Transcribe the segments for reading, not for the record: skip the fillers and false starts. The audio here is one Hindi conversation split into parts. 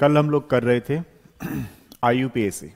कल हम लोग कर रहे थे आईयूपीएसी।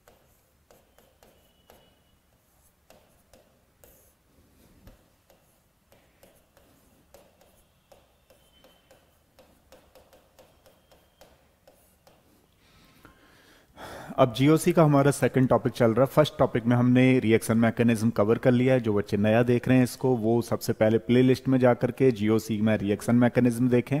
अब जीओसी का हमारा सेकंड टॉपिक चल रहा है। फर्स्ट टॉपिक में हमने रिएक्शन मैकेनिज्म कवर कर लिया है। जो बच्चे नया देख रहे हैं इसको, वो सबसे पहले प्लेलिस्ट में जाकर के जीओसी में रिएक्शन मैकेनिज्म देखें।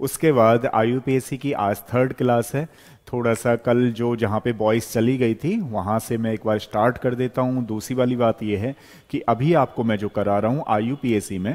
उसके बाद आईयूपीएसी की आज थर्ड क्लास है। थोड़ा सा कल जो जहाँ पे वॉइस चली गई थी वहाँ से मैं एक बार स्टार्ट कर देता हूँ। दूसरी वाली बात यह है कि अभी आपको मैं जो करा रहा हूँ आईयूपीएसी में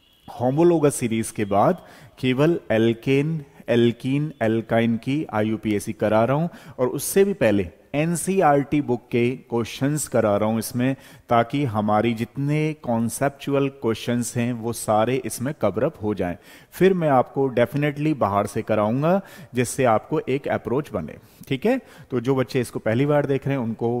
होमोलोगस सीरीज के बाद केवल एल्केन एल्कीन एल्काइन की आईयूपीएसी करा रहा हूं, और उससे भी पहले एनसीईआरटी बुक के क्वेश्चंस करा रहा हूं इसमें, ताकि हमारी जितने कॉन्सेप्चुअल क्वेश्चंस हैं वो सारे इसमें कवर अप हो जाएं। फिर मैं आपको डेफिनेटली बाहर से कराऊंगा जिससे आपको एक अप्रोच बने। ठीक है, तो जो बच्चे इसको पहली बार देख रहे हैं उनको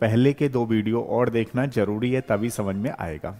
पहले के 2 वीडियो और देखना जरूरी है, तभी समझ में आएगा।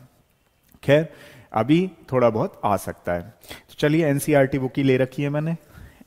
खैर, अभी थोड़ा बहुत आ सकता है। तो चलिए, एनसीईआरटी बुक ही ले रखी है मैंने।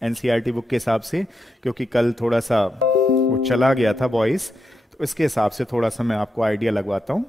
एनसीईआरटी बुक के हिसाब से, क्योंकि कल थोड़ा सा वो चला गया था वॉइस, तो इसके हिसाब से थोड़ा सा मैं आपको आइडिया लगवाता हूं।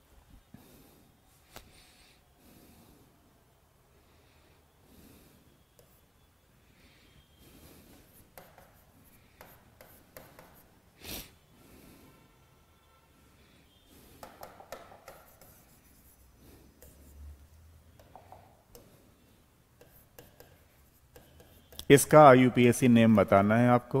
इसका आईयूपीएसी नेम बताना है आपको।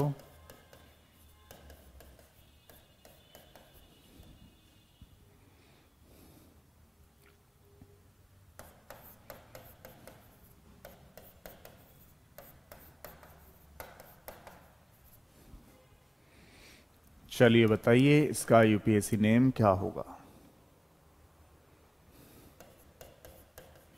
चलिए बताइए, इसका आईयूपीएसी नेम क्या होगा।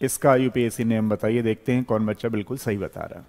इसका आईयूपीएसी नेम बताइए, देखते हैं कौन बच्चा बिल्कुल सही बता रहा है।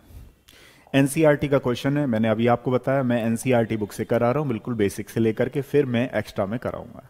एनसीईआरटी का क्वेश्चन है, मैंने अभी आपको बताया मैं एनसीईआरटी बुक से करा रहा हूं, बिल्कुल बेसिक से लेकर के, फिर मैं एक्स्ट्रा में कराऊंगा।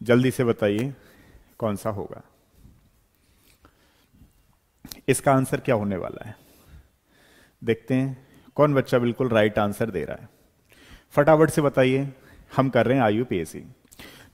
जल्दी से बताइए कौन सा होगा। इसका आंसर क्या होने वाला है, देखते हैं कौन बच्चा बिल्कुल राइट आंसर दे रहा है। फटाफट से बताइए, हम कर रहे हैं आईयूपीएसी।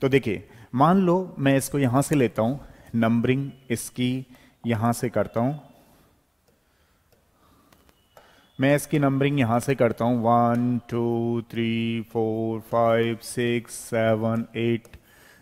तो देखिए, मान लो मैं इसको यहां से लेता हूं, नंबरिंग इसकी यहां से करता हूं, मैं इसकी नंबरिंग यहां से करता हूं 1 2 3 4 5 6 7 8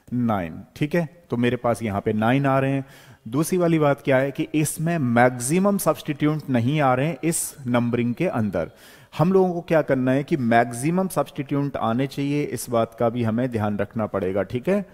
9। ठीक है, तो मेरे पास यहां पे 9 आ रहे हैं। दूसरी वाली बात क्या है कि इसमें मैक्सिमम सब्सटीट्यूंट नहीं आ रहे हैं इस नंबरिंग के अंदर। हम लोगों को क्या करना है कि मैक्सिमम सब्सटीट्यूंट आने चाहिए, इस बात का भी हमें ध्यान रखना पड़ेगा। ठीक है,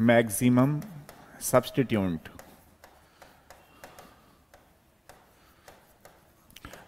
मैक्सिमम सब्सटीट्यूंट।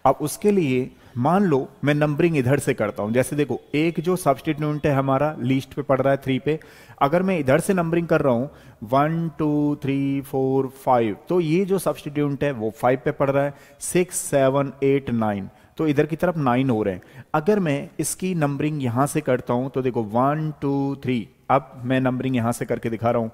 अब उसके लिए मान लो मैं नंबरिंग इधर से करता हूं, जैसे देखो एक जो सब्सटीट्यूंट है हमारा लीस्ट पे पड़ रहा है 3 पे, अगर मैं इधर से नंबरिंग कर रहा हूं 1 2 3 4 5, तो ये जो सब्सटीट्यूंट है वो 5 पे पड़ रहा है। 6 7 8 9, तो इधर की तरफ 9 हो रहे हैं। अगर मैं इसकी नंबरिंग यहां से करता हूं तो देखो 1 2 3, अब मैं नंबरिंग यहां से करके दिखा रहा हूं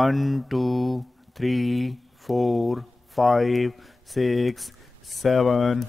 1 2 3 4 5 6 7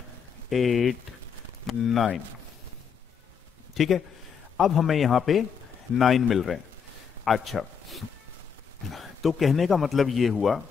8 9। ठीक है, अब हमें यहां पे 9 मिल रहे हैं। अच्छा, तो कहने का मतलब ये हुआ,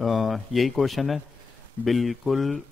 यही क्वेश्चन है बिल्कुल।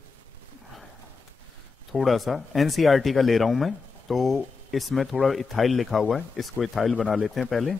थोड़ा सा एनसीईआरटी का ले रहा हूं मैं, तो इसमें थोड़ा इथाइल लिखा हुआ है, इसको इथाइल बना लेते हैं पहले।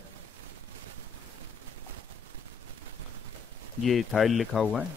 ये इथाइल लिखा हुआ है,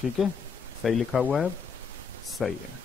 ठीक है, सही लिखा हुआ है, अब सही है।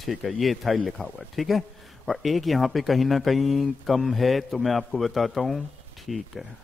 ठीक है, ये इथाइल लिखा हुआ है, ठीक है। और एक यहां पे कहीं ना कहीं कम है, तो मैं आपको बताता हूं। ठीक है,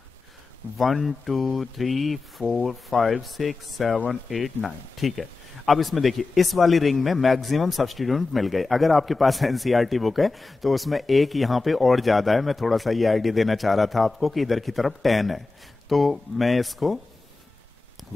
1 2 3 4 5 6 7 8 9। ठीक है, अब इसमें देखिए इस वाली रिंग में मैक्सिमम सब्स्टिट्यूएंट मिल गए। अगर आपके पास एनसीईआरटी बुक है तो उसमें एक यहां पे और ज्यादा है। मैं थोड़ा सा ये आइडिया देना चाह रहा था आपको कि इधर की तरफ 10 है, तो मैं इसको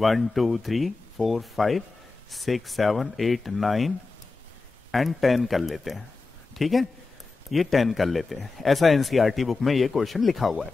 1 2 3 4 5 6 7 8 9 एंड 10 कर लेते हैं। ठीक है, ये 10 कर लेते हैं, ऐसा एनसीईआरटी बुक में ये क्वेश्चन लिखा हुआ है।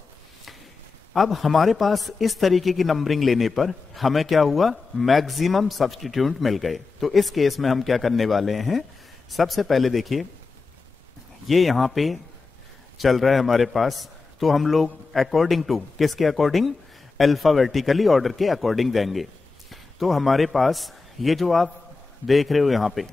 अब हमारे पास इस तरीके की नंबरिंग लेने पर हमें क्या हुआ, मैक्सिमम सब्स्टिट्यूट मिल गए। तो इस केस में हम क्या करने वाले हैं, सबसे पहले देखिए ये यहां पे चल रहा है हमारे पास, तो हम लोग अकॉर्डिंग टू किसके अकॉर्डिंग, अल्फाबेटिकली ऑर्डर के अकॉर्डिंग देंगे। तो हमारे पास ये जो आप देख रहे हो यहां पे,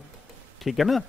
ठीक है ना,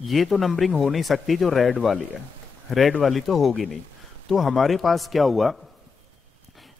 ये तो नंबरिंग हो नहीं सकती, जो रेड वाली है, रेड वाली तो होगी नहीं। तो हमारे पास क्या हुआ,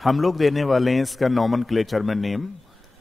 हम लोग देने वाले हैं इसका नॉमेनक्लेचर में नेम।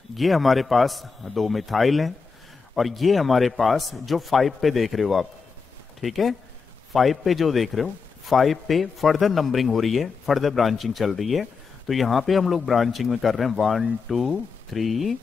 ये हमारे पास 2 मिथाइल हैं, और ये हमारे पास जो 5 पे देख रहे हो आप, ठीक है, 5 पे जो देख रहे हो, 5 पे फर्दर नंबरिंग हो रही है, फर्दर ब्रांचिंग चल रही है। तो यहां पे हम लोग ब्रांचिंग में कर रहे हैं 1 2 3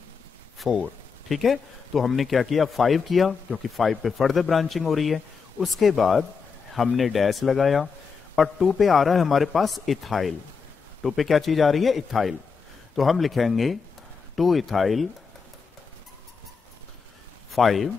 4, ठीक है। तो हमने क्या किया, 5 किया, क्योंकि 5 पे फर्दर ब्रांचिंग हो रही है। उसके बाद हमने डैश लगाया, और 2 पे आ रहा है हमारे पास इथाइल। 2 पे क्या चीज आ रही है, इथाइल। तो हम लिखेंगे 2 इथाइल 5,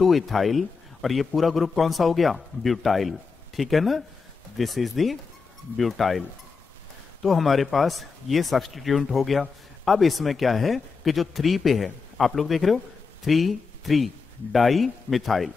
2 इथाइल, और ये पूरा ग्रुप कौन सा हो गया, ब्यूटाइल, ठीक है ना, दिस इज द ब्यूटाइल। तो हमारे पास ये सब्स्टिट्यूट हो गया। अब इसमें क्या है कि जो 3 पे है, आप लोग देख रहे हो 3 डाई मिथाइल,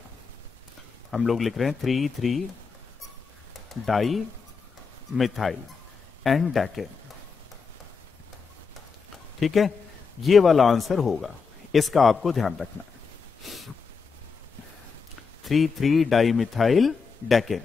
हम लोग लिख रहे हैं 3 डाई मिथाइल एंड डेकेन, ठीक है, ये वाला आंसर होगा, इसका आपको ध्यान रखना है, 3 डाई मिथाइल डेकेन।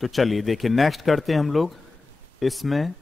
तो चलिए देखिए नेक्स्ट करते हैं हम लोग इसमें,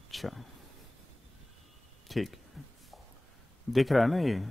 अच्छा ठीक, दिख रहा है ना ये।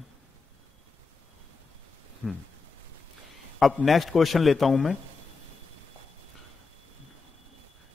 अब नेक्स्ट क्वेश्चन लेता हूं मैं।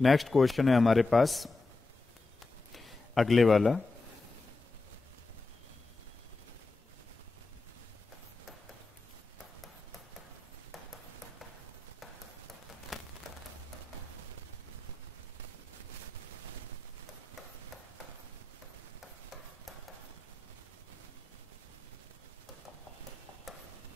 नेक्स्ट क्वेश्चन है हमारे पास अगले वाला,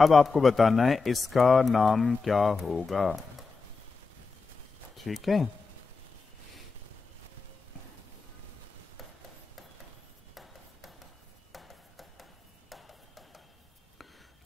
अब आपको बताना है इसका नाम क्या होगा, ठीक है।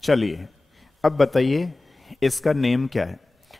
चलिए अब बताइए इसका नेम क्या है।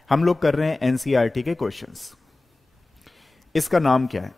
हम लोग कर रहे हैं एनसीईआरटी के क्वेश्चंस, इसका नाम क्या है,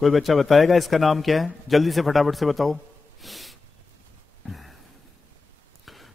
कोई बच्चा बताएगा इसका नाम क्या है, जल्दी से फटाफट से बताओ।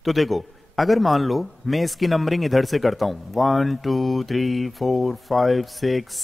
तो देखो, अगर मान लो मैं इसकी नंबरिंग इधर से करता हूं 1 2 3 4 5 6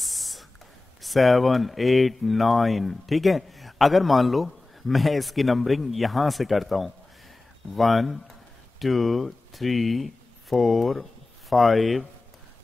7 8 9, ठीक है। अगर मान लो मैं इसकी नंबरिंग यहां से करता हूं 1 2 3 4 5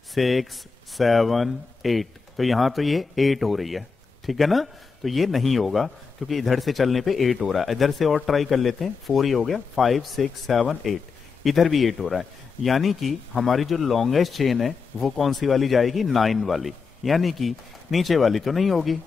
6 7 8, तो यहां तो ये 8 हो रही है, ठीक है ना। तो ये नहीं होगा, क्योंकि इधर से चलने पे 8 हो रहा है। इधर से और ट्राई कर लेते हैं, 4 ही हो गया, 5 6 7 8, इधर भी 8 हो रहा है। यानी कि हमारी जो लॉन्गेस्ट चेन है वो कौन सी वाली जाएगी, 9 वाली, यानी कि नीचे वाली तो नहीं होगी।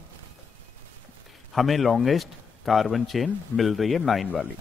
हमें लॉन्गेस्ट कार्बन चेन मिल रही है 9 वाली।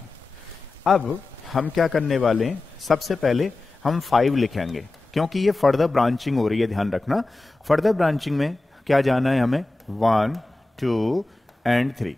अब हम क्या करने वाले हैं, सबसे पहले हम 5 लिखेंगे, क्योंकि ये फर्दर ब्रांचिंग हो रही है, ध्यान रखना। फर्दर ब्रांचिंग में क्या जाना है हमें, 1 2 एंड 3,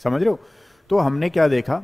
समझ रहे हो। तो हमने क्या देखा,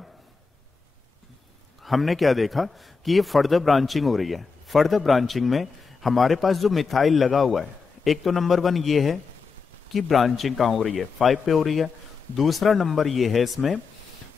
हमने क्या देखा कि ये फर्दर ब्रांचिंग हो रही है। फर्दर ब्रांचिंग में हमारे पास जो मिथाइल लगा हुआ है, एक तो नंबर 1 ये है कि ब्रांचिंग कहां हो रही है, 5 पे हो रही है। दूसरा नंबर ये है इसमें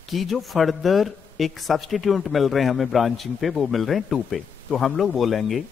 कि जो फर्दर एक सब्स्टिट्यूट मिल रहे हैं हमें ब्रांचिंग पे, वो मिल रहे हैं 2 पे। तो हम लोग बोलेंगे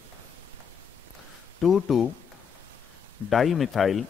2 dimethyl,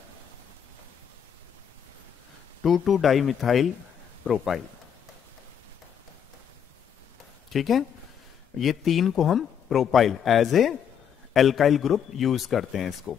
2 dimethyl propyl, ठीक है। ये 3 को हम propyl as a alkyl group use करते हैं इसको।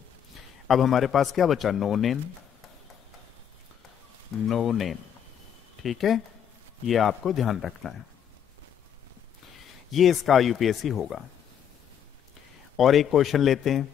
अब हमारे पास क्या बचा, नोनेन, नोनेन, ठीक है। ये आपको ध्यान रखना है, ये इसका यूपीएससी होगा। और एक क्वेश्चन लेते हैं।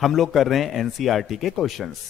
हम लोग कर रहे हैं एनसीईआरटी के क्वेश्चंस।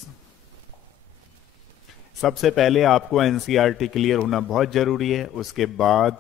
सबसे पहले आपको एनसीईआरटी क्लियर होना बहुत जरूरी है, उसके बाद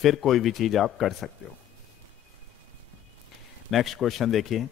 फिर कोई भी चीज आप कर सकते हो। नेक्स्ट क्वेश्चन देखिए।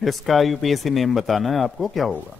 इसका यूपीएससी नेम बताना है आपको, क्या होगा।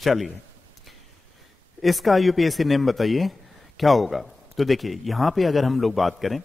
चलिए, इसका यूपीएससी नेम बताइए क्या होगा। तो देखिए यहां पे अगर हम लोग बात करें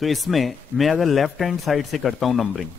तो इसमें मैं अगर लेफ्ट हैंड साइड से करता हूं नंबरिंग,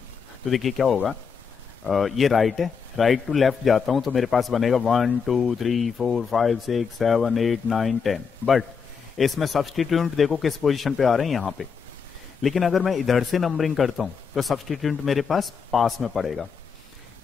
तो देखिए क्या होगा। ये राइट है, राइट टू लेफ्ट जाता हूं तो मेरे पास बनेगा 1 2 3 4 5 6 7 8 9 10। बट इसमें सब्सटीट्यूएंट देखो किस पोजीशन पे आ रहे हैं, यहां पे। लेकिन अगर मैं इधर से नंबरिंग करता हूं तो सब्सटीट्यूएंट मेरे पास में पड़ेगा।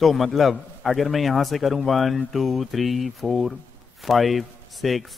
तो मतलब अगर मैं यहां से करूं 1 2 3 4 5 6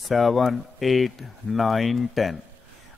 7 8 9 10,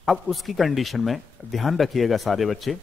अब उसकी कंडीशन में ध्यान रखिएगा सारे बच्चे,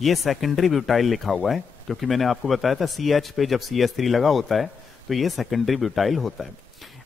ये सेकेंडरी ब्यूटाइल लिखा हुआ है, क्योंकि मैंने आपको बताया था CH पे जब CH3 लगा होता है तो ये सेकेंडरी ब्यूटाइल होता है।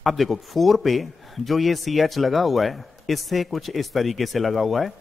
अब देखो 4 पे जो ये CH लगा हुआ है, इससे कुछ इस तरीके से लगा हुआ है,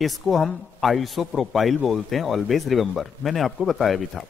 इसको हम आइसोप्रोपाइल बोलते हैं, ऑलवेज रिमेंबर, मैंने आपको बताया भी था।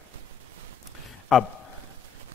अब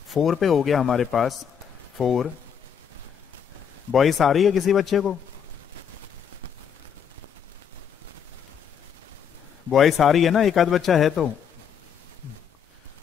4 पे हो गया हमारे पास 4। वॉइस आ रही है किसी बच्चे को? वॉइस आ रही है ना? एक आध बच्चा है तो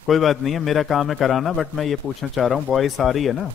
कोई बात नहीं है, मेरा काम है कराना, बट मैं ये पूछना चाह रहा हूं वॉइस आ रही है ना?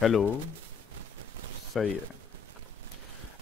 हेलो, सही है।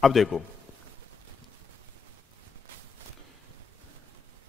अब देखो,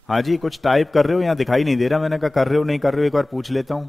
हाँ जी, कुछ टाइप कर रहे हो? यहां दिखाई नहीं दे रहा, मैंने कहा कर रहे हो नहीं कर रहे हो, एक बार पूछ लेता हूं।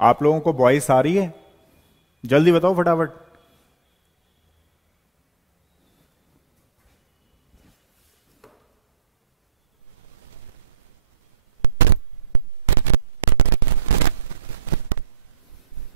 आप लोगों को वॉइस आ रही है? जल्दी बताओ फटाफट।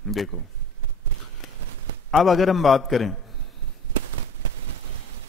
देखो, अब अगर हम बात करें,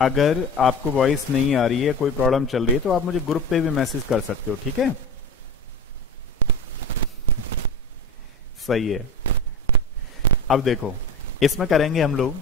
अगर आपको वॉइस नहीं आ रही है, कोई प्रॉब्लम चल रही है, तो आप मुझे ग्रुप पे भी मैसेज कर सकते हो, ठीक है? सही है। अब देखो, इसमें करेंगे हम लोग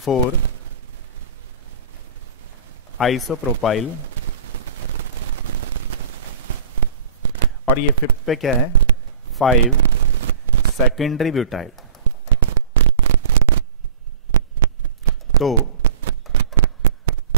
4 आइसोप्रोपाइल, और ये 5 पे क्या है, 5 सेकेंडरी ब्यूटाइल। तो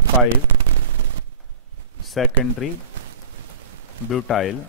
5 सेकेंडरी ब्यूटाइल,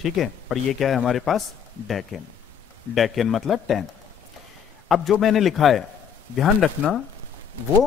ठीक है। और ये क्या है हमारे पास, डेकेन। डेकेन मतलब 10। अब जो मैंने लिखा है, ध्यान रखना वो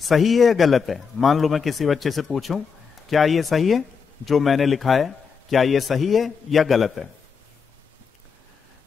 सही है या गलत है। मान लो मैं किसी बच्चे से पूछूं क्या ये सही है, जो मैंने लिखा है क्या ये सही है या गलत है।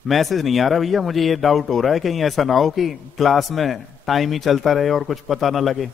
मैसेज नहीं आ रहा भैया, मुझे ये डाउट हो रहा है कहीं ऐसा ना हो कि क्लास में टाइम ही चलता रहे और कुछ पता ना लगे।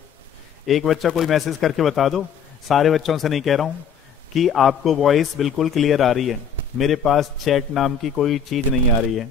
एक बच्चा कोई मैसेज करके बता दो, सारे बच्चों से नहीं कह रहा हूं, कि आपको वॉइस बिल्कुल क्लियर आ रही है। मेरे पास चैट नाम की कोई चीज नहीं आ रही है,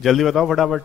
जल्दी बताओ फटाफट।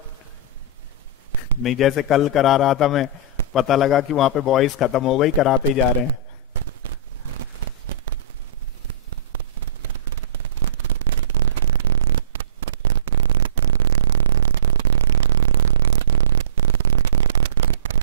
नहीं, जैसे कल करा रहा था मैं, पता लगा कि वहां पे वॉइस खत्म हो गई, कराते ही जा रहे हैं।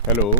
हेलो,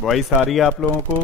वॉइस आ रही है आप लोगों को?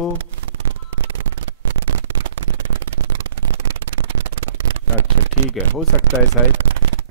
अच्छा ठीक है, हो सकता है शायद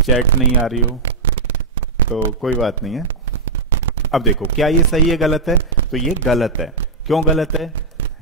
चैट नहीं आ रही हो, तो कोई बात नहीं है। अब देखो क्या ये सही है गलत है, तो ये गलत है। क्यों गलत है?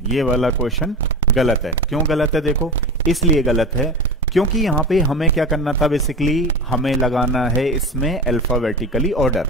ये वाला क्वेश्चन गलत है। क्यों गलत है? देखो, इसलिए गलत है क्योंकि यहां पे हमें क्या करना था, बेसिकली हमें लगाना है इसमें अल्फाबेटिकली ऑर्डर।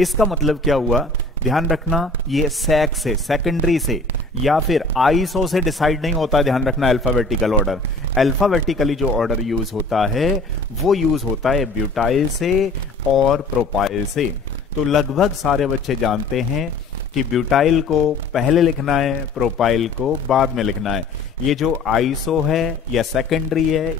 इसका मतलब क्या हुआ, ध्यान रखना, ये सेक से, सेकेंडरी से या फिर आईएसओ से डिसाइड नहीं होता। ध्यान रखना, अल्फाबेटिकल ऑर्डर, अल्फाबेटिकली जो ऑर्डर यूज होता है वो यूज होता है ब्यूटाइल से और प्रोपाइल से। तो लगभग सारे बच्चे जानते हैं कि ब्यूटाइल को पहले लिखना है, प्रोपाइल को बाद में लिखना है। ये जो आईएसओ है या सेकेंडरी है,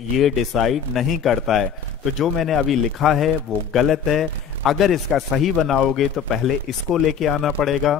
ये डिसाइड नहीं करता है। तो जो मैंने अभी लिखा है वो गलत है। अगर इसका सही बनाओगे तो पहले इसको लेके आना पड़ेगा,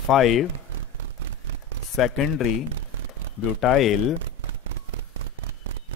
5 सेकेंडरी ब्यूटाइल,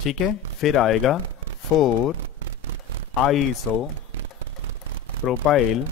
ठीक है, फिर आएगा 4 आईएसओ प्रोपाइल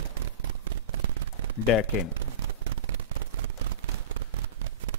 डेकेन।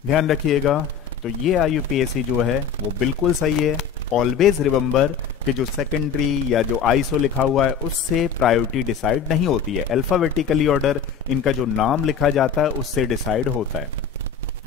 ध्यान रखिएगा। तो ये आईयूपीएसी जो है वो बिल्कुल सही है। ऑलवेज रिमेंबर कि जो सेकेंडरी या जो आईएसओ लिखा हुआ है उससे प्रायोरिटी डिसाइड नहीं होती है। अल्फाबेटिकली ऑर्डर, इनका जो नाम लिखा जाता है उससे डिसाइड होता है,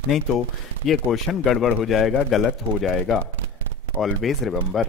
नहीं तो ये क्वेश्चन गड़बड़ हो जाएगा, गलत हो जाएगा। Always remember.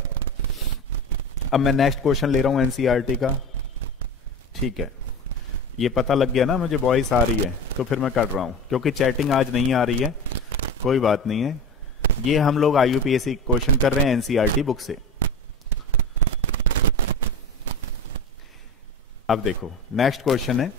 अब मैं नेक्स्ट क्वेश्चन ले रहा हूं एनसीईआरटी का, ठीक है। ये पता लग गया ना मुझे वॉइस आ रही है, तो फिर मैं कर रहा हूं, क्योंकि चैटिंग आज नहीं आ रही है, कोई बात नहीं है। ये हम लोग आईयूपीएसी क्वेश्चन कर रहे हैं एनसीईआरटी बुक से। अब देखो नेक्स्ट क्वेश्चन है,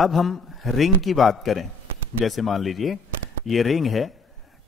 अब हम रिंग की बात करें। जैसे मान लीजिए ये रिंग है,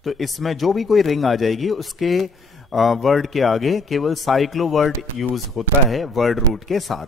तो इसमें जो भी कोई रिंग आ जाएगी उसके वर्ड के आगे केवल साइक्लो वर्ड यूज होता है वर्ड रूट के साथ।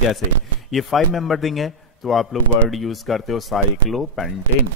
जैसे ये 5 मेंबर रिंग है तो आप लोग वर्ड यूज करते हो साइक्लोपेंटेन।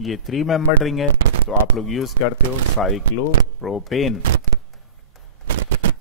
ये 3 मेंबर रिंग है तो आप लोग यूज करते हो साइक्लोप्रोपेन।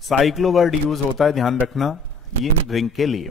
साइक्लो वर्ड यूज होता है, ध्यान रखना, इन रिंग के लिए।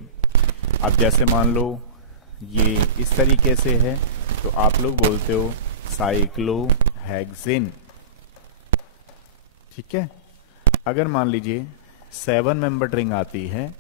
अब जैसे मान लो ये इस तरीके से है तो आप लोग बोलते हो साइक्लोहेक्सेन, ठीक है। अगर मान लीजिए 7 मेंबर रिंग आती है,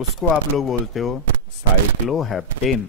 उसको आप लोग बोलते हो cycloheptane.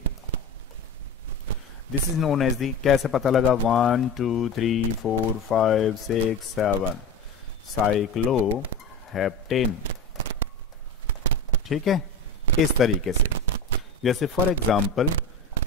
This is known as the, कैसे पता लगा, 1 2 3 4 5 6 7 साइक्लोहेप्टेन, ठीक है, इस तरीके से। जैसे फॉर एग्जाम्पल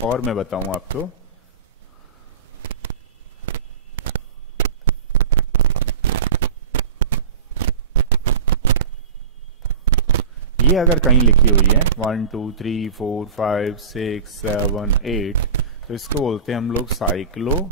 और मैं बताऊं आपको, ये अगर कहीं लिखी हुई है 1 2 3 4 5 6 7 8, तो इसको बोलते हैं हम लोग साइक्लो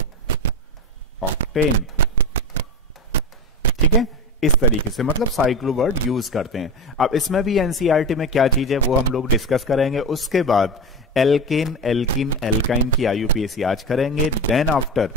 ऑक्टेन, ठीक है, इस तरीके से, मतलब साइक्लो वर्ड यूज करते हैं। अब इसमें भी एनसीईआरटी में क्या चीज है वो हम लोग डिस्कस करेंगे। उसके बाद एल्केन, एल्किन, एल्काइन की आईयूपीएसी आज करेंगे। देन आफ्टर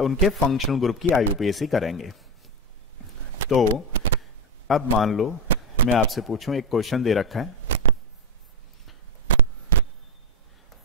उनके फंक्शनल ग्रुप की आईयूपीएसी करेंगे। तो अब मान लो मैं आपसे पूछूं, एक क्वेश्चन दे रखा है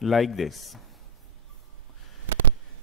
लाइक दिस।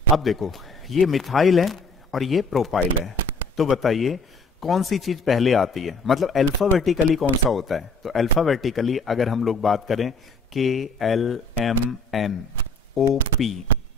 अब देखो ये मिथाइल है और ये प्रोपाइल है, तो बताइए कौन सी चीज पहले आती है, मतलब अल्फाबेटिकली कौन सा होता है। तो अल्फाबेटिकली अगर हम लोग बात करें KLMNOP,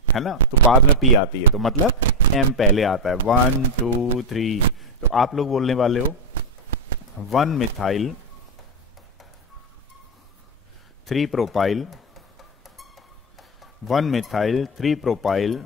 है ना, तो बाद में P आती है, तो मतलब M पहले आता है। 1 2 3, तो आप लोग बोलने वाले हो 1 methyl 3 propyl, 1 methyl 3 propyl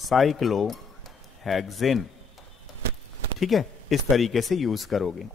cyclohexane, ठीक है, इस तरीके से यूज करोगे।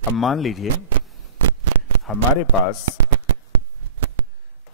अब मान लीजिए हमारे पास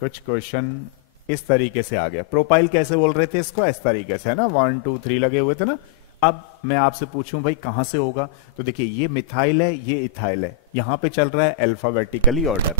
कुछ क्वेश्चन इस तरीके से आ गया। प्रोपाइल कैसे बोल रहे थे इसको, इस तरीके से, है ना, 1 2 3 लगे हुए थे ना। अब मैं आपसे पूछूं भाई कहां से होगा, तो देखिए ये मिथाइल है, ये इथाइल है, यहां पे चल रहा है अल्फाबेटिकली ऑर्डर,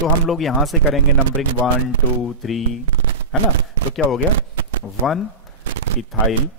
तो हम लोग यहां से करेंगे नंबरिंग 1 2 3, है ना। तो क्या हो गया, 1 इथाइल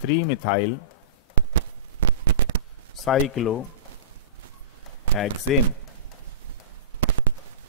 3 मिथाइल साइक्लोहेक्सेन,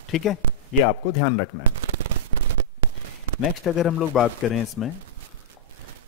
ठीक है, ये आपको ध्यान रखना है। नेक्स्ट अगर हम लोग बात करें इसमें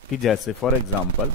कि जैसे फॉर एग्जांपल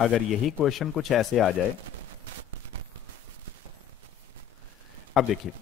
अगर यही क्वेश्चन कुछ ऐसे आ जाए, अब देखिए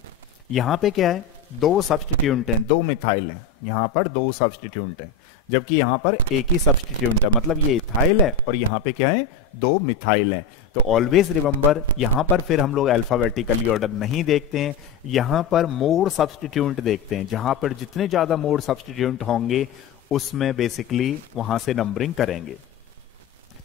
यहां पे क्या है, दो सब्स्टिट्यूएंट हैं, दो मिथाइल हैं, यहां पर दो सब्स्टिट्यूएंट हैं, जबकि यहां पर एक ही सब्स्टिट्यूएंट है, मतलब ये इथाइल है और यहां पे क्या है, दो मिथाइल हैं। तो ऑलवेज रिमेंबर, यहां पर फिर हम लोग अल्फाबेटिकली ऑर्डर नहीं देखते हैं, यहां पर मोर सब्स्टिट्यूएंट देखते हैं, जहां पर जितने ज्यादा मोर सब्स्टिट्यूएंट होंगे उसमें बेसिकली वहां से नंबरिंग करेंगे।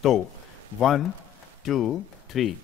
तो 1 2 3,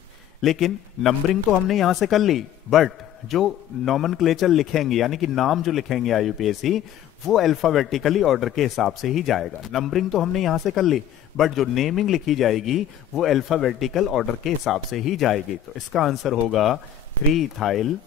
लेकिन नंबरिंग तो हमने यहां से कर ली, बट जो नॉमेनक्लेचर लिखेंगे यानी कि नाम जो लिखेंगे आईयूपीएसी, वो अल्फाबेटिकली ऑर्डर के हिसाब से ही जाएगा। नंबरिंग तो हमने यहां से कर ली, बट जो नेमिंग लिखी जाएगी वो अल्फाबेटिकल ऑर्डर के हिसाब से ही जाएगी। तो इसका आंसर होगा 3 ethyl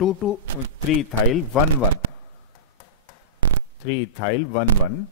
2 2 3 ethyl 1 1 3 ethyl 1 1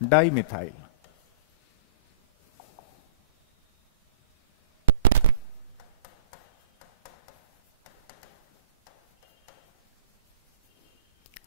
dimethyl.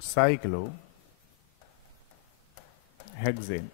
Cyclo hexane.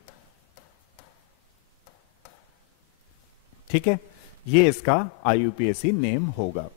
ठीक है, ये इसका आईयूपीएसी नेम होगा।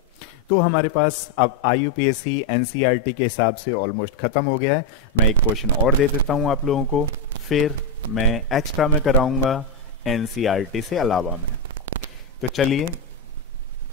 तो हमारे पास अब आईयूपीएसी एनसीईआरटी के हिसाब से ऑलमोस्ट खत्म हो गया है। मैं एक क्वेश्चन और दे देता हूं आप लोगों को, फिर मैं एक्स्ट्रा में कराऊंगा एनसीईआरटी से अलावा में। तो चलिए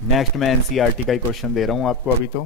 नेक्स्ट मैं एनसीईआरटी का ही क्वेश्चन दे रहा हूं आपको अभी। तो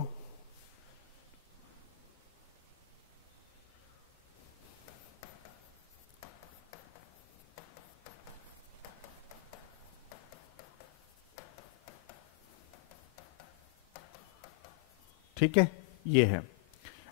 ठीक है, ये है।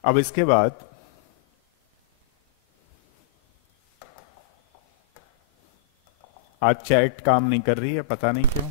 अब इसके बाद आज चैट काम नहीं कर रही है, पता नहीं क्यों।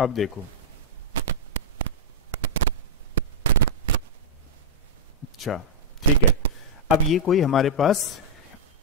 अब देखो, अच्छा ठीक है, अब ये कोई हमारे पास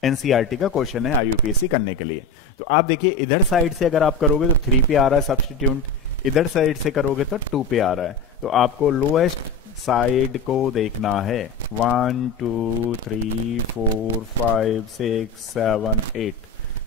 एनसीईआरटी का क्वेश्चन है आईयूपीएसी करने के लिए। तो आप देखिए इधर साइड से अगर आप करोगे तो 3 पे आ रहा है सब्स्टिट्यूएंट, इधर साइड से करोगे तो 2 पे आ रहा है। तो आपको लोएस्ट साइड को देखना है। 1 2 3 4 5 6 7 8।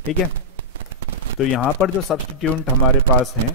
ठीक है, तो यहां पर जो सब्स्टिट्यूएंट हमारे पास हैं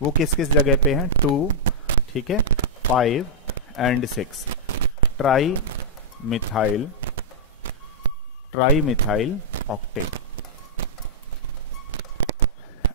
वो किस किस जगह पे हैं, 2, ठीक है, 5 एंड 6। Tri methyl octet.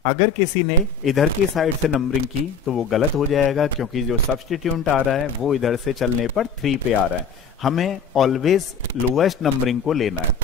अगर किसी ने इधर की साइड से नंबरिंग की तो वो गलत हो जाएगा, क्योंकि जो सब्स्टिट्यूएंट आ रहा है वो इधर से चलने पर 3 पे आ रहा है। हमें ऑलवेज लोएस्ट नंबरिंग को लेना है।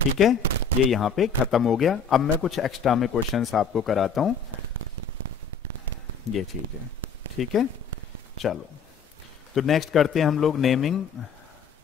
ठीक है, ये यहां पे खत्म हो गया। अब मैं कुछ एक्स्ट्रा में क्वेश्चंस आपको कराता हूं, ये चीज है। ठीक है, चलो तो नेक्स्ट करते हैं हम लोग नेमिंग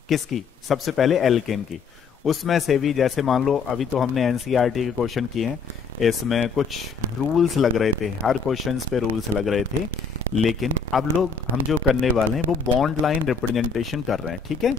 किसकी, सबसे पहले एल्केन की। उसमें से भी जैसे मान लो अभी तो हमने एनसीईआरटी के क्वेश्चन किए हैं, इसमें कुछ रूल्स लग रहे थे, हर क्वेश्चंस पे रूल्स लग रहे थे, लेकिन अब लोग हम जो करने वाले हैं वो बॉन्ड लाइन रिप्रेजेंटेशन कर रहे हैं। ठीक है,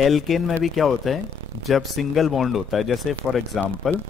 एल्केन में भी क्या होता है, जब सिंगल बॉन्ड होता है, जैसे फॉर एग्जांपल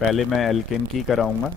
पहले मैं एल्केन की कराऊंगा,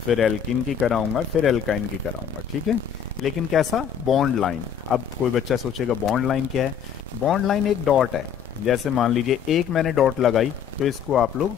फिर एल्किन की कराऊंगा, फिर एल्काइन की कराऊंगा। ठीक है, लेकिन कैसा, बॉन्ड लाइन। अब कोई बच्चा सोचेगा बॉन्ड लाइन क्या है। बॉन्ड लाइन एक डॉट है, जैसे मान लीजिए एक मैंने डॉट लगाई तो इसको आप लोग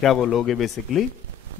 क्या बोलोगे, बेसिकली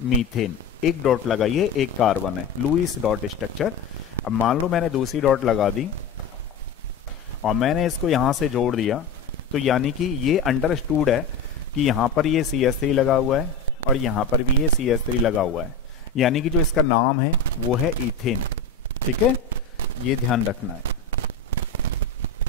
मीथेन। एक डॉट लगाइए, एक कार्बन है, लुईस डॉट स्ट्रक्चर। अब मान लो मैंने दूसरी डॉट लगा दी और मैंने इसको यहां से जोड़ दिया, तो यानी कि ये अंडरस्टूड है कि यहां पर ये CH3 लगा हुआ है और यहां पर भी ये CH3 लगा हुआ है, यानी कि जो इसका नाम है वो है इथेन। ठीक है, ये ध्यान रखना है।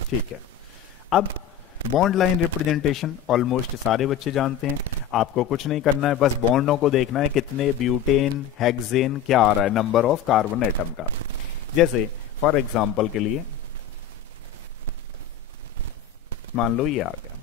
ठीक है, अब बॉन्ड लाइन रिप्रेजेंटेशन ऑलमोस्ट सारे बच्चे जानते हैं, आपको कुछ नहीं करना है, बस बॉन्डों को देखना है कितने ब्यूटेन हेक्सेन क्या आ रहा है, नंबर ऑफ कार्बन एटम का। जैसे फॉर एग्जांपल के लिए मान लो ये आ गया,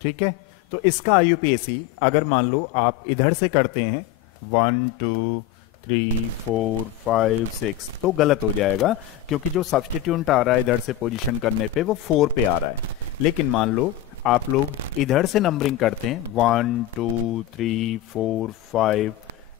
ठीक है, तो इसका आईयूपीएसी अगर मान लो आप इधर से करते हैं 1 2 3 4 5 6 तो गलत हो जाएगा, क्योंकि जो सब्स्टिट्यूएंट आ रहा है इधर से पोजीशन करने पे वो 4 पे आ रहा है। लेकिन मान लो आप लोग इधर से नंबरिंग करते हैं 1 2 3 4 5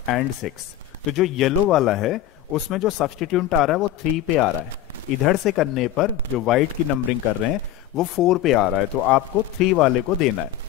एंड 6, तो जो येलो वाला है उसमें जो सब्स्टिट्यूएंट आ रहा है वो 3 पे आ रहा है। इधर से करने पर जो व्हाइट की नंबरिंग कर रहे हैं वो 4 पे आ रहा है, तो आपको 3 वाले को देना है।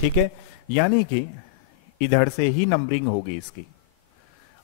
ठीक है, यानी कि इधर से ही नंबरिंग होगी इसकी।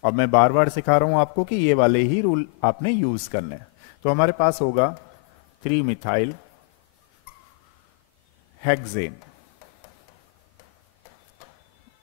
अब मैं बार बार सिखा रहा हूं आपको कि ये वाले ही रूल आपने यूज करने हैं। तो हमारे पास होगा 3 मिथाइल हेक्सेन,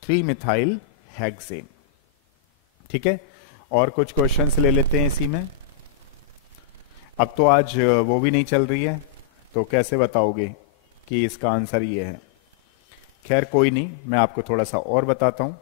3 मिथाइल हेक्सेन। ठीक है, और कुछ क्वेश्चंस ले लेते हैं इसी में। अब तो आज वो भी नहीं चल रही है, तो कैसे बताओगे कि इसका आंसर ये है? खैर कोई नहीं, मैं आपको थोड़ा सा और बताता हूं।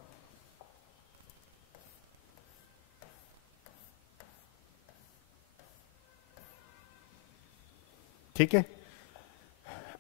ठीक है,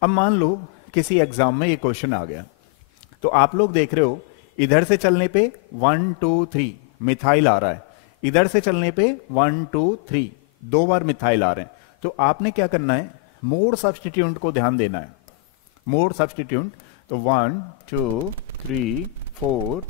अब मान लो किसी एग्जाम में ये क्वेश्चन आ गया, तो आप लोग देख रहे हो इधर से चलने पे 1 2 3 मिथाइल आ रहा है, इधर से चलने पे 1 2 3 2 बार मिथाइल आ रहे हैं। तो आपने क्या करना है, मोड सब्स्टिट्यूएंट को ध्यान देना है। मोड सब्स्टिट्यूएंट, तो 1 2 3 4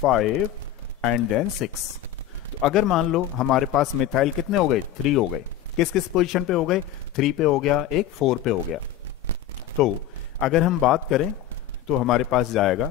5 एंड देन 6। तो अगर मान लो हमारे पास मिथाइल कितने हो गए, 3 हो गए। किस किस पोजीशन पे हो गए, 3 पे हो गया, एक 4 पे हो गया। तो अगर हम बात करें तो हमारे पास जाएगा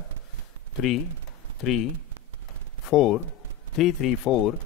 3 3 4 3 3 4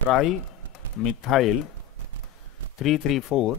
tri methyl 3 3 4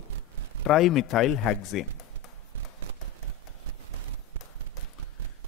tri methyl hexane,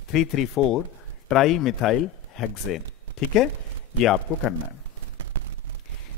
3 3 4 tri methyl hexane. ठीक है, ये आपको करना है।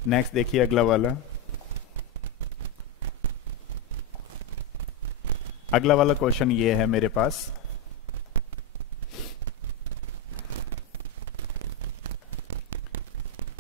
नेक्स्ट देखिए अगला वाला। अगला वाला क्वेश्चन ये है मेरे पास,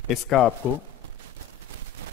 इसका आपको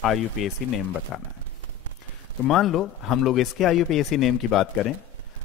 आईयूपीएसी नेम बताना है। तो मान लो हम लोग इसके आईयूपीएसी नेम की बात करें,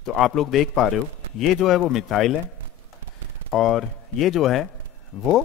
तो आप लोग देख पा रहे हो ये जो है वो मिथाइल है और ये जो है वो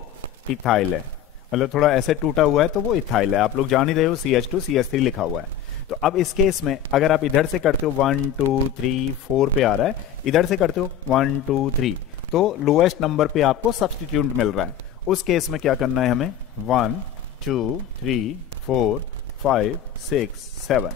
इथाइल है। मतलब थोड़ा ऐसे टूटा हुआ है तो वो इथाइल है। आप लोग जान ही रहे हो CH2 CH3 लिखा हुआ है। तो अब इस केस में अगर आप इधर से करते हो 1 2 3 4 पे आ रहा है, इधर से करते हो 1 2 3, तो लोएस्ट नंबर पे आपको सब्स्टिट्यूएंट मिल रहा है। उस केस में क्या करना है हमें, 1 2 3 4 5 6 7।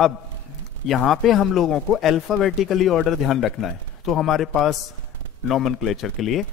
अब यहां पे हम लोगों को अल्फाबेटिकली ऑर्डर ध्यान रखना है। तो हमारे पास नॉमेनक्लेचर के लिए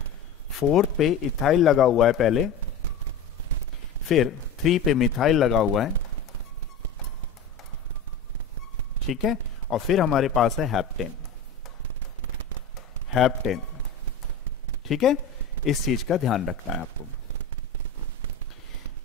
4th पे इथाइल लगा हुआ है पहले, फिर 3 पे मिथाइल लगा हुआ है। ठीक है, और फिर हमारे पास है हेप्टेन, हेप्टेन। ठीक है, इस चीज का ध्यान रखना है आपको।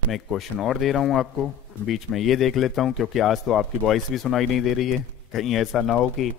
मैं एक क्वेश्चन और दे रहा हूं आपको, बीच में ये देख लेता हूं, क्योंकि आज तो आपकी वॉइस भी सुनाई नहीं दे रही है। कहीं ऐसा ना हो कि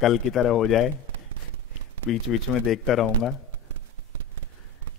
कल की तरह हो जाए, बीच बीच में देखता रहूंगा।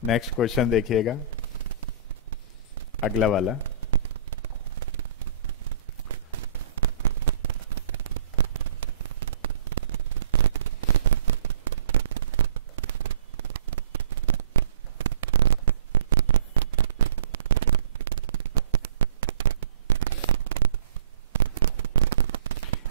नेक्स्ट क्वेश्चन देखिएगा, अगला वाला।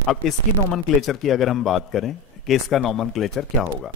अब इसकी नॉमेनक्लेचर की अगर हम बात करें कि इसका नॉमेनक्लेचर क्या होगा,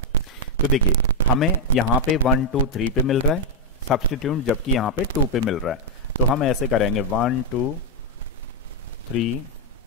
तो देखिए हमें यहां पे 1 2 3 पे मिल रहा है सब्स्टिट्यूएंट, जबकि यहां पे 2 पे मिल रहा है। तो हम ऐसे करेंगे 1 2 3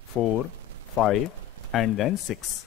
4 5 एंड देन 6।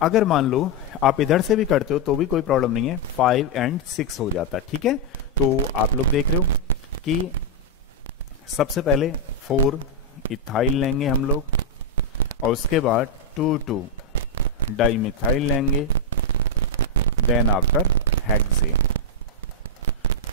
अगर मान लो आप इधर से भी करते हो तो भी कोई प्रॉब्लम नहीं है, 5 एंड 6 हो जाता है। ठीक है, तो आप लोग देख रहे हो कि सबसे पहले 4 इथाइल लेंगे हम लोग, और उसके बाद 2 2 डाइमिथाइल लेंगे, देन आफ्टर हेक्सेन।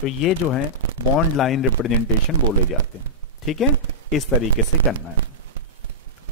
तो ये जो है बॉन्ड लाइन रिप्रेजेंटेशन बोले जाते हैं। ठीक है, इस तरीके से करना है।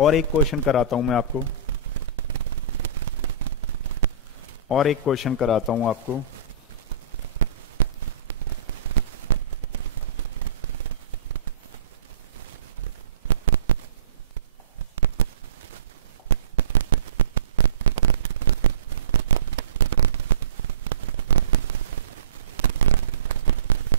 और एक क्वेश्चन कराता हूं मैं आपको, और एक क्वेश्चन कराता हूं आपको।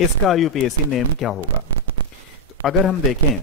इसका IUPAC नेम क्या होगा? तो अगर हम देखें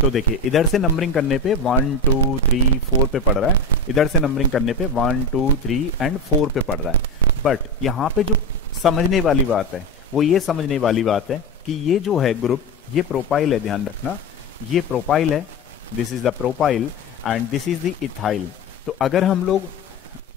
तो देखिए इधर से नंबरिंग करने पे 1 2 3 4 पे पड़ रहा है, इधर से नंबरिंग करने पे 1 2 3 एंड 4 पे पड़ रहा है। बट यहां पे जो समझने वाली बात है वो ये समझने वाली बात है कि ये जो है ग्रुप, ये प्रोपाइल है, ध्यान रखना ये प्रोपाइल है, this is the propyl and this is the ethyl. तो अगर हम लोग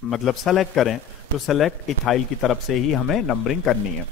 मतलब सेलेक्ट करें तो सेलेक्ट इथाइल की तरफ से ही हमें नंबरिंग करनी है।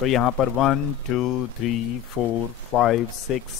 तो यहां पर 1 2 3 4 5 6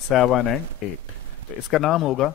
7 एंड 8, तो इसका नाम होगा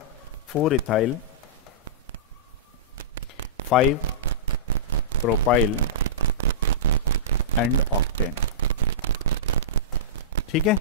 4 इथाइल 5 प्रोपाइल एंड ऑक्टेन। ठीक है,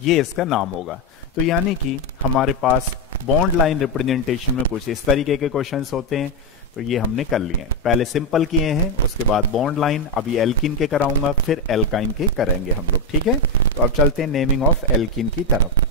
ये इसका नाम होगा। तो यानी कि हमारे पास बॉन्ड लाइन रिप्रेजेंटेशन में कुछ इस तरीके के क्वेश्चंस होते हैं। तो ये हमने कर लिए हैं, पहले सिंपल किए हैं, उसके बाद बॉन्ड लाइन, अभी एल्किन के कराऊंगा, फिर एल्काइन के करेंगे हम लोग। ठीक है, तो अब चलते हैं नेमिंग ऑफ एल्किन की तरफ।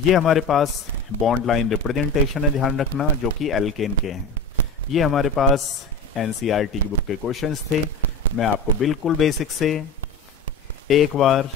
ये हमारे पास बॉन्ड लाइन रिप्रेजेंटेशन है, ध्यान रखना, जो कि एल्केन के हैं। ये हमारे पास एनसीईआरटी की बुक के क्वेश्चंस थे। मैं आपको बिल्कुल बेसिक से एक बार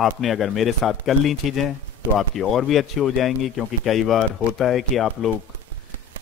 आपने अगर मेरे साथ कर ली चीजें तो आपकी और भी अच्छी हो जाएंगी, क्योंकि कई बार होता है कि आप लोग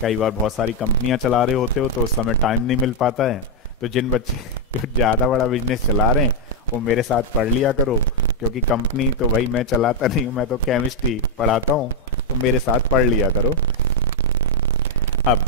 कई बार बहुत सारी कंपनियां चला रहे होते हो तो उस समय टाइम नहीं मिल पाता है। तो जिन बच्चे जो ज्यादा बड़ा बिजनेस चला रहे हैं वो मेरे साथ पढ़ लिया करो, क्योंकि कंपनी तो भाई मैं चलाता नहीं हूं, मैं तो केमिस्ट्री पढ़ाता हूं, तो मेरे साथ पढ़ लिया करो। अब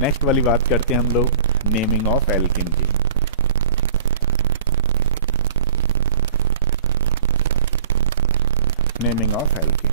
नेक्स्ट वाली बात करते हैं हम लोग नेमिंग ऑफ एल्किन की। नेमिंग ऑफ एल्किन,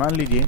मान लीजिए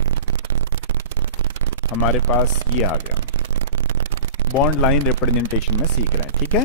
हमारे पास ये आ गया, बॉन्ड लाइन रिप्रेजेंटेशन में सीख रहे हैं। ठीक है,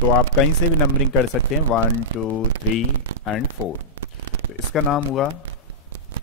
तो आप कहीं से भी नंबरिंग कर सकते हैं 1 2 3 एंड 4। तो इसका नाम हुआ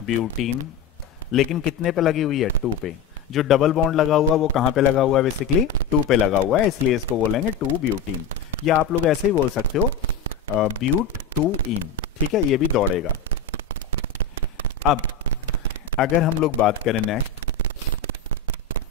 ब्यूटीन, लेकिन कितने पे लगी हुई है? 2 पे। जो डबल बॉन्ड लगा हुआ वो कहां पे लगा हुआ है? बेसिकली 2 पे लगा हुआ है, इसलिए इसको बोलेंगे 2 ब्यूटीन, या आप लोग ऐसे ही बोल सकते हो ब्यूट 2 इन। ठीक है, ये भी दौड़ेगा। अब अगर हम लोग बात करें नेक्स्ट,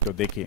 तो देखिए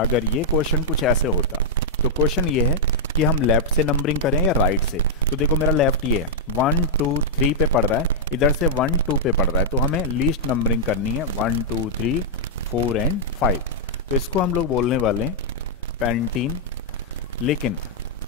अगर ये क्वेश्चन कुछ ऐसे होता, तो क्वेश्चन ये है कि हम लेफ्ट से नंबरिंग करें या राइट से। तो देखो मेरा लेफ्ट ये है, 1 2 3 पे पड़ रहा है, इधर से 1 2 पे पड़ रहा है, तो हमें लीस्ट नंबरिंग करनी है 1 2 3 4 एंड 5। तो इसको हम लोग बोलने वाले हैं पेंटीन। लेकिन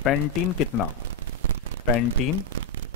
पेंटीन कितना? Pentene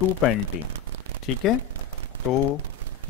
2 pentene. ठीक है, तो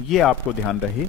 ये आपको ध्यान रहे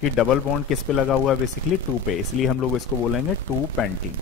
कि डबल बॉन्ड किस पे लगा हुआ है? बेसिकली 2 पे, इसलिए हम लोग इसको बोलेंगे 2 पेंटीन।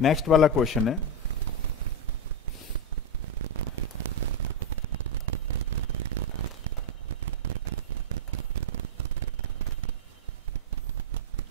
नेक्स्ट वाला क्वेश्चन है,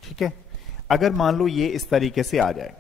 ठीक है, अगर मान लो ये इस तरीके से आ जाए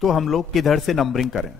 तो हम लोग किधर से नंबरिंग करें?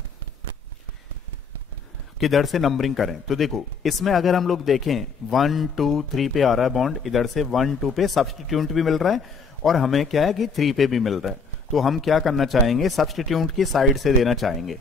किधर से नंबरिंग करें? तो देखो इसमें अगर हम लोग देखें 1 2 3 पे आ रहा है बॉन्ड, इधर से 1 2 पे सब्स्टिट्यूट भी मिल रहा है और हमें क्या है कि 3 पे भी मिल रहा है। तो हम क्या करना चाहेंगे? सब्स्टिट्यूट की साइड से देना चाहेंगे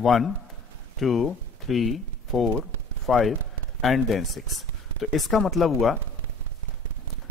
1 2 3 4 5 एंड देन 6। तो इसका मतलब हुआ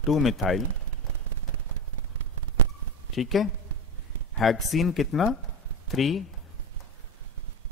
2 मिथाइल, ठीक है, हेक्सीन कितना? 3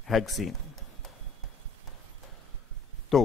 हेक्सीन। तो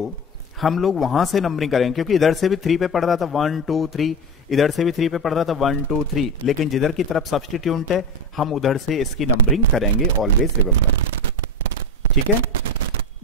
हम लोग वहां से नंबरिंग करेंगे, क्योंकि इधर से भी 3 पे पड़ रहा था 1 2 3, इधर से भी 3 पे पड़ रहा था 1 2 3, लेकिन जिधर की तरफ सब्स्टिट्यूट है हम उधर से इसकी नंबरिंग करेंगे, ऑलवेज रिमेंबर। ठीक है,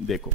देखो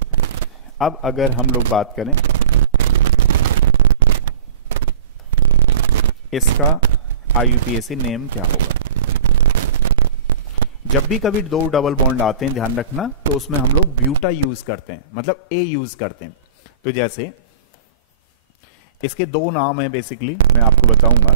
अब अगर हम लोग बात करें इसका IUPAC नेम क्या होगा? जब भी कभी 2 डबल बॉन्ड आते हैं, ध्यान रखना, तो उसमें हम लोग ब्यूटा यूज करते हैं, मतलब A यूज करते हैं। तो जैसे इसके 2 नाम हैं, बेसिकली मैं आपको बताऊंगा।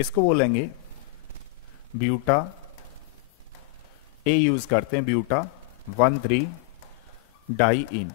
इसको बोलेंगे ब्यूटा, A यूज करते हैं ब्यूटा 1,3 डाई इन।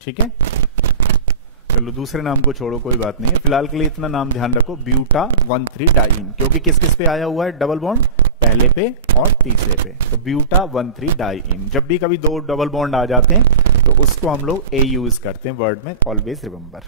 ठीक है, चलो दूसरे नाम को छोड़ो, कोई बात नहीं है, फिलहाल के लिए इतना नाम ध्यान रखो, ब्यूटा 1,3 डाइइन, क्योंकि किस किस पे आया हुआ है डबल बॉन्ड? पहले पे और तीसरे पे। तो ब्यूटा 1,3 डाइइन। जब भी कभी 2 डबल बॉन्ड आ जाते हैं तो उसको हम लोग A यूज करते हैं वर्ड में, ऑलवेज रिमेंबर।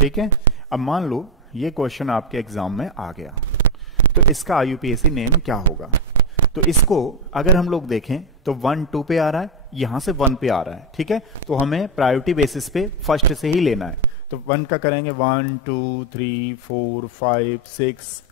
ठीक है। अब मान लो ये क्वेश्चन आपके एग्जाम में आ गया, तो इसका आईयूपीएसी नेम क्या होगा? तो इसको अगर हम लोग देखें तो 1 2 पे आ रहा है, यहां से 1 पे आ रहा है, ठीक है। तो हमें प्रायोरिटी बेसिस पे फर्स्ट से ही लेना है। तो 1 का करेंगे 1 2 3 4 5 6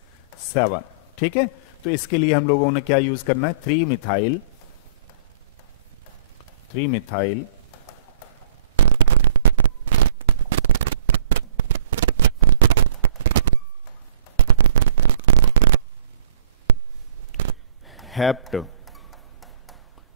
7, ठीक है। तो इसके लिए हम लोगों ने क्या यूज करना है? 3 मिथाइल हेप्ट,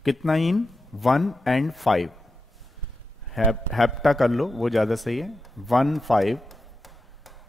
कितना इन? 1 and 5, हेप्टा कर लो, वो ज्यादा सही है। 1 5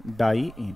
डाई इन,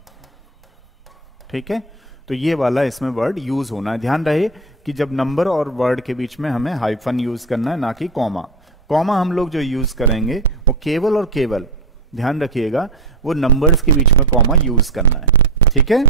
ठीक है। तो ये वाला इसमें वर्ड यूज होना है। ध्यान रहे कि जब नंबर और वर्ड के बीच में हमें हाइफन यूज करना है, ना कि कॉमा। कॉमा हम लोग जो यूज करेंगे वो केवल और केवल, ध्यान रखिएगा, वो नंबर्स के बीच में कॉमा यूज करना है, ठीक है।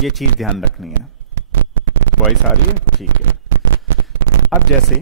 ये चीज ध्यान रखनी है। वॉइस आ रही है? ठीक है। अब जैसे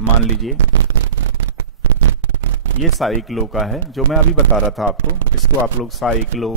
मान लीजिए ये साइक्लो का है, जो मैं अभी बता रहा था आपको, इसको आप लोग साइक्लो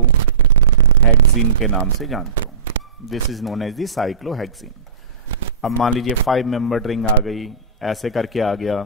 हेक्सीन के नाम से जानते हो। This is known as the cyclohexene. अब मान लीजिए 5 मेंबर्ड रिंग आ गई, ऐसे करके आ गया,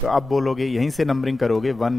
तो अब बोलोगे यहीं से नंबरिंग करोगे 1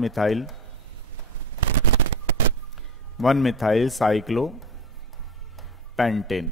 मिथाइल साइक्लो पेंटेन,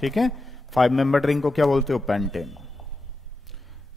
ठीक है। 5 मेंबर्ड रिंग को क्या बोलते हो? पेंटेन,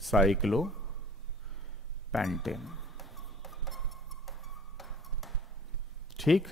साइक्लो पेंटेन, ठीक।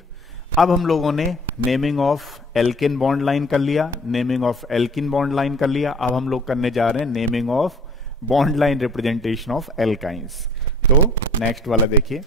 अब हम लोगों ने naming of alkene bond line कर लिया, naming of alkene bond line कर लिया। अब हम लोग करने जा रहे हैं naming of bond line representation of alkynes. तो नेक्स्ट वाला देखिए,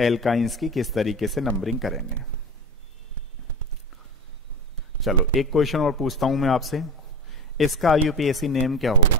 एल्काइंस की किस तरीके से नंबरिंग करेंगे। चलो एक क्वेश्चन और पूछता हूं मैं आपसे, इसका आईयूपीएसी नेम क्या होगा?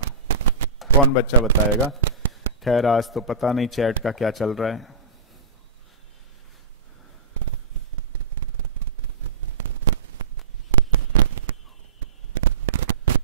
कौन बच्चा बताएगा? खैर आज तो पता नहीं चैट का क्या चल रहा है।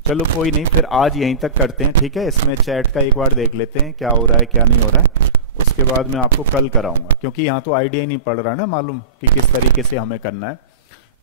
चलो कोई नहीं, फिर आज यहीं तक करते हैं, ठीक है। इसमें चैट का एक बार देख लेते हैं क्या हो रहा है क्या नहीं हो रहा है, उसके बाद मैं आपको कल कराऊंगा, क्योंकि यहां तो आइडिया ही नहीं पड़ रहा ना मालूम कि किस तरीके से हमें करना है।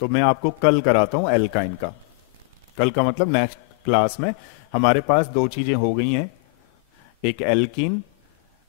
तो मैं आपको कल कराता हूं एल्काइन का। कल का मतलब नेक्स्ट क्लास में हमारे पास 2 चीजें हो गई हैं, एक एल्कीन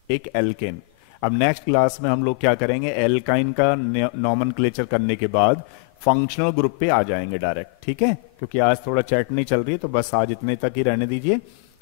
एक एल्केन। अब नेक्स्ट क्लास में हम लोग क्या करेंगे, एल्काइन का नॉमेनक्लेचर करने के बाद फंक्शनल ग्रुप पे आ जाएंगे डायरेक्ट, ठीक है। क्योंकि आज थोड़ा चैट नहीं चल रही है, तो बस आज इतने तक ही रहने दीजिए,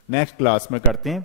नेक्स्ट क्लास में करते हैं।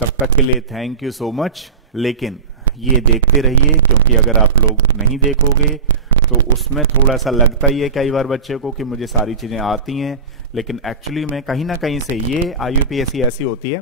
तब तक के लिए थैंक यू सो मच। लेकिन ये देखते रहिए, क्योंकि अगर आप लोग नहीं देखोगे तो उसमें थोड़ा सा लगता ही है कई बार बच्चे को कि मुझे सारी चीजें आती हैं, लेकिन एक्चुअली में कहीं ना कहीं से ये आईयूपीएसी ऐसी होती है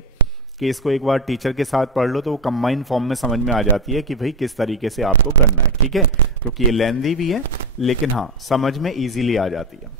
कि इसको एक बार टीचर के साथ पढ़ लो तो वो कंबाइंड फॉर्म में समझ में आ जाती है कि भाई किस तरीके से आपको करना है, ठीक है। क्योंकि ये लेंदी भी है, लेकिन हाँ समझ में इजीली आ जाती है।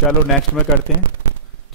चलो नेक्स्ट में करते हैं,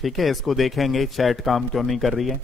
ठीक है। इसको देखेंगे चैट काम क्यों नहीं कर रही है।